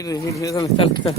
चल चल चल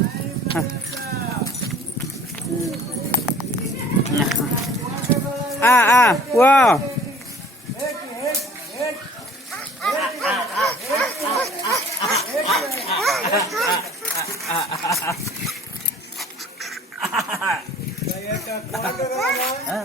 वा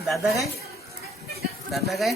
दादा काय दादा काय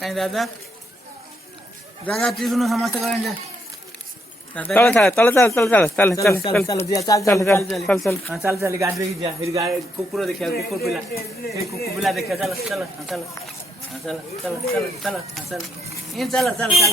काय दादा दादा तिथून समजतं काय चल चल चल चल चल चल चल चल चल चल चल चल गाड़ी देखी जा फिर गाड़ी कुकुर देखा कुकुर पिला कुकुर पिला देखा चल चल चल चल चल चल चल चल ये चल चल चल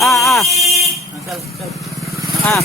चल चल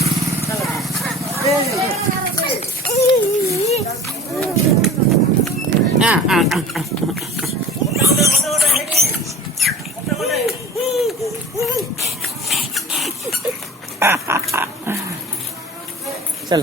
चल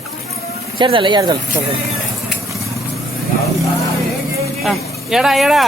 चल झालं यार चल चल येडा येडा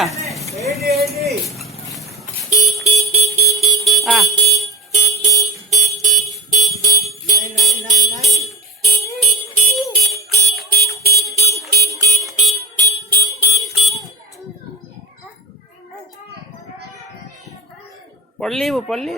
पडली पडली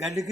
गाड़ी